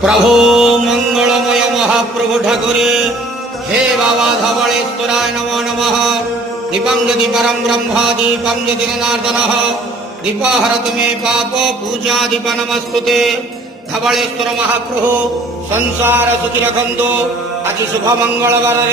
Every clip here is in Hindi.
प्रभो मंगलमय महाप्रभु ठाकुरे हे बाबा धवलेश्वराय नमो नमः। दीपं यदि परं ब्रह्म दीपं यदि जनार्दनः दीपहरतु मे पाप पूजा दीप नमस्तुते। धवलेश्वर महाप्रभु संसार सुखी रखंतु। आज शुभ मंगलवार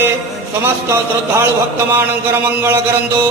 समस्त श्रद्धालु भक्त मानकर मंगल करंतु।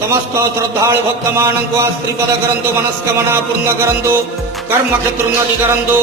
समस्त श्रद्धालु भक्त मानक श्रीपद करंतु। मनस्कामना पूर्ण करंतु। कर्म क्षेत्र उन्नति करंतु।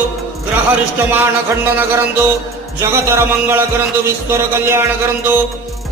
ग्रह रिष्टमान खंडन करंतु। जगतर मंगल करंतु। विश्वर कल्याण करंतु।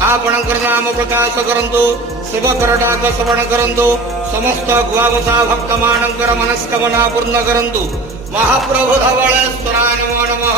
आपणकर नाम प्रकाश करंतु। शिवकर डाक श्रवण करंतु। समस्त गुआवसा भक्त मानकर मनस्कामना पूर्ण करंतु। महाप्रभु धवलेश्वराय नमो नमः।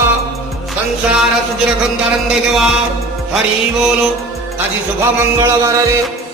संसार सुखी रखंतु आनंद देवार हरि बोलो। आज शुभ मंगलवार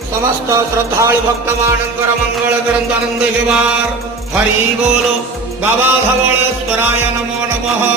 समस्त श्रद्धालु भक्त मानकर मंगल करंतु आनंद देवार हरि बोलो। बाबा धवलेश्वराय नमो नमः।